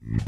Standards.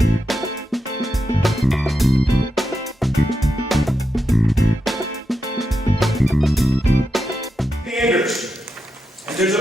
And there's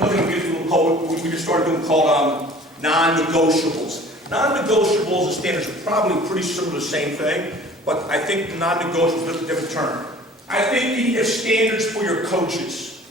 nothing we just started doing called non-negotiables. Non-negotiables and standards are probably pretty similar to the same thing, but I think non-negotiables is a different term. I think you have standards for your coaches,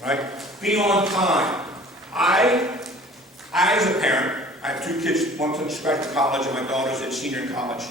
right? Be on time. I as a parent, I have two kids, one just graduated college and my daughter's a senior in college.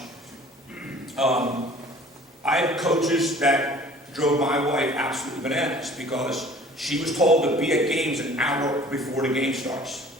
I had coaches that drove my wife absolutely bananas because she was told to be at games an hour before the game starts.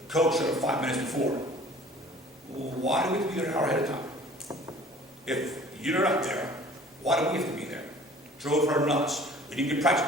The coach showed up 5 minutes before. Well, why do we have to be there an hour ahead of time? If you're not there, why do we have to be there? Drove her nuts. We didn't get practice.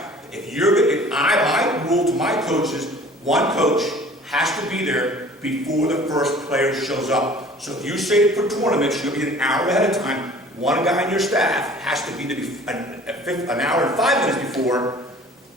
My rule to my coaches, one coach has to be there before the first player shows up. So if you say for tournaments, you'll be an hour ahead of time, one guy in your staff has to be there an hour and 5 minutes before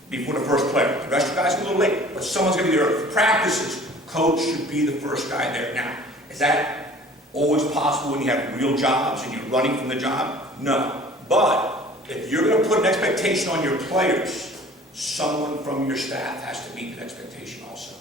the first player. The rest of the guys are a little late, but someone's going to be there. For practices, coach should be the first guy there. Now, is that always possible when you have real jobs and you're running from the job? No. But if you're going to put an expectation on your players, someone from your staff has to meet that expectation also.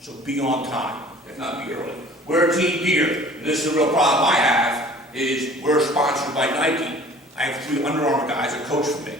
So be on time, if not be early. Wear team gear. This is a real problem I have, is we're sponsored by Nike. I have 3 Under Armour guys that coach for me.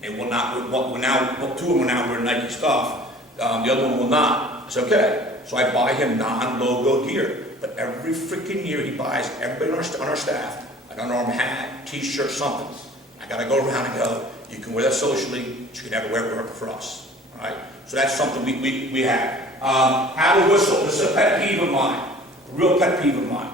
They will not, two of them will now wear Nike stuff. The other one will not. It's okay. So I buy him non-logo gear. But every freaking year he buys everybody on our staff an Under Armour hat, t-shirt, something. I gotta go around and go, you can wear that socially, but you can never wear it for us. All right? So that's something we have. Have a whistle. This is a pet peeve of mine. A real pet peeve of mine.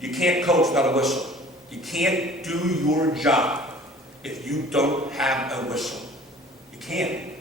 You can't coach without a whistle. You can't do your job if you don't have a whistle. You can't.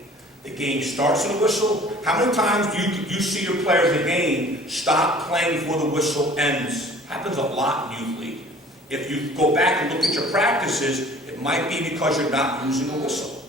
The game starts in a whistle. How many times do you see your players in the game stop playing before the whistle ends? Happens a lot in youth league. If you go back and look at your practices, it might be because you're not using a whistle.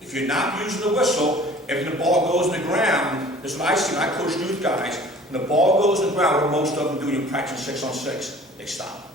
If you're not using the whistle, if the ball goes in the ground, this is what I see when I coach youth guys, when the ball goes in the ground, what most of them do when you practice 6-on-6, they stop.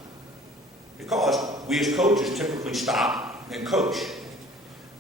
Because we as coaches typically stop and coach.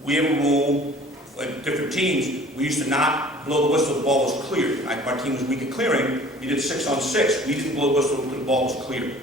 We have a rule, like different teams, we used to not blow the whistle if the ball was cleared. Our team was weak at clearing, we did 6-on-6. We didn't blow the whistle until the ball was cleared.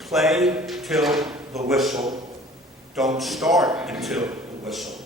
Play till the whistle. Don't start until the whistle.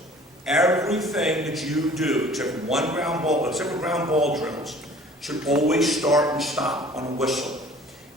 Everything that you do, except for ground ball drills, should always start and stop on a whistle.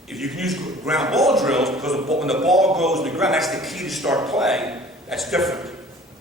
If you can use ground ball drills, because when the ball goes in the ground, that's the key to start play, that's different.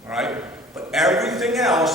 All right? But everything else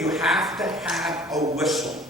you have to have a whistle.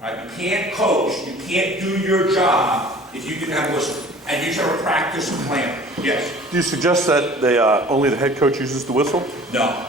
All right? You can't coach, you can't do your job if you didn't have a whistle. And you should have a practice plan. Yes? Do you suggest that only the head coach uses the whistle? No.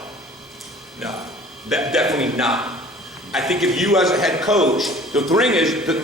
No. Definitely not. I think if you as a head coach, the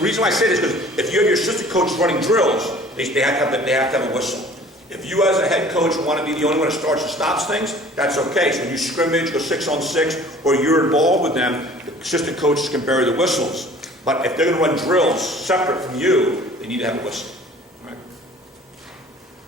reason why I say this is because if you have your assistant coach running drills, they have to have a whistle. If you as a head coach want to be the only one that starts and stops things, that's okay. So when you scrimmage, go 6-on-6, or you're involved with them, the assistant coaches can bury the whistles. But if they're going to run drills separate from you, they need to have a whistle.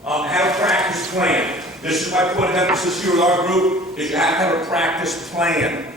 Have a practice plan. This is my point of emphasis here with our group, is you have to have a practice plan.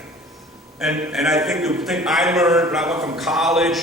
And I think the thing I learned when I went from college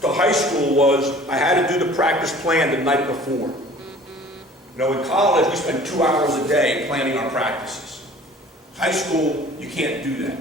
to high school was I had to do the practice plan the night before. You know, in college, we spend 2 hours a day planning our practices. High school, you can't do that.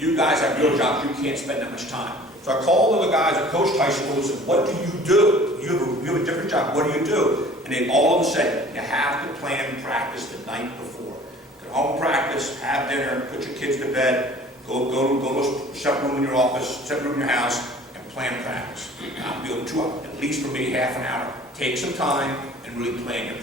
You guys have real jobs, you can't spend that much time. So I called all the guys that coached high school and said, what do you do? You have a different job, what do you do? And they all of them said, you have to plan practice the night before. Go home practice, have dinner, put your kids to bed, go to a separate room in your office, separate room in your house, and plan practice. Not be able to, at least for me, half an hour. Take some time and really plan your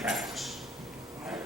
practice. All right?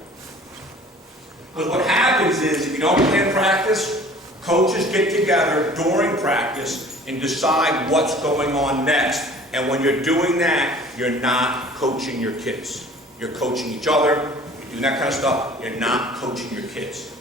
Because what happens is, if you don't plan practice, coaches get together during practice and decide what's going on next. And when you're doing that, you're not coaching your kids. You're coaching each other. You're doing that kind of stuff. You're not coaching your kids.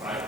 All right?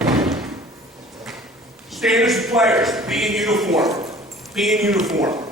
Standards of players. Be in uniform. Be in uniform.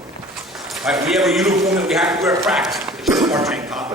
Right? We have a uniform that we have to wear at practice. It's just our tank top.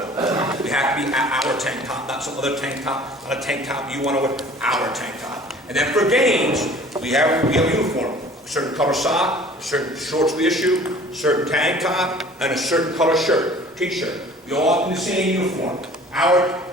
We have to be our tank top, not some other tank top, not a tank top you want to wear, our tank top. And then for games, we have a uniform. A certain color sock, certain shorts we issue, certain tank top, and a certain color shirt, t-shirt. We all in the same uniform.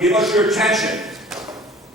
Give us your attention.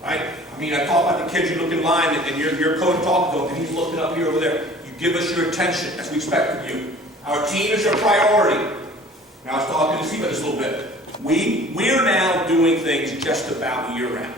Right? I mean, I talk about the kids, you look in line, and your coach talking to him, and he's looking up here over there. You give us your attention, as we expect of you. Our team is your priority. Now, I was talking to Steve about this a little bit. We're now doing things just about year-round.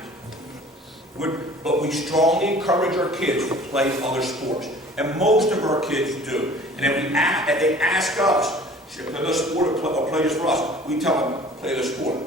But we strongly encourage our kids to play other sports. And most of our kids do. And if they ask us, should play the sport or play this for us, we tell them, play the sport.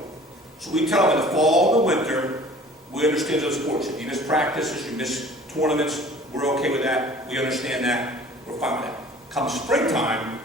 So we tell them in the fall and the winter, we understand those sports. If you miss practices, you miss tournaments, we're okay with that. We understand that. We're fine with that. Come springtime,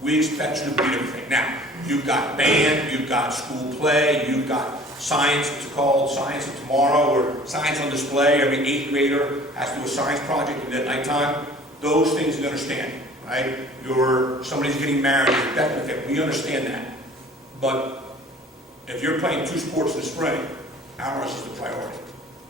we expect you to beat everything. Now, you've got band, you've got school play, you've got science, it's called Science of Tomorrow, or Science on Display. Every 8th grader has to do a science project at nighttime. Those things we understand, right? Somebody's getting married, we understand that. But if you're playing 2 sports in the spring, ours is the priority.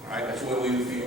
All right, that's the way we feel.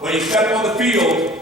When you step on the field,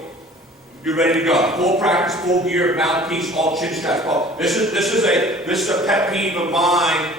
you're ready to go. Full practice, full gear, mouthpiece, all chin straps. Well, this is a pet peeve of mine.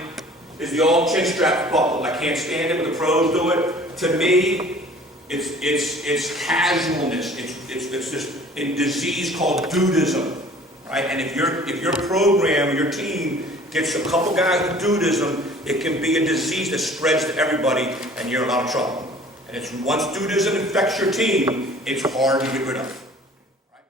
Is the all chin straps buckled? I can't stand it when the pros do it. To me, it's casualness. It's this in disease called dudism, right? And if your program or your team gets a couple guys with dudism, it can be a disease that spreads to everybody, and you're in a lot of trouble. And once dudism infects your team, it's hard to get rid of.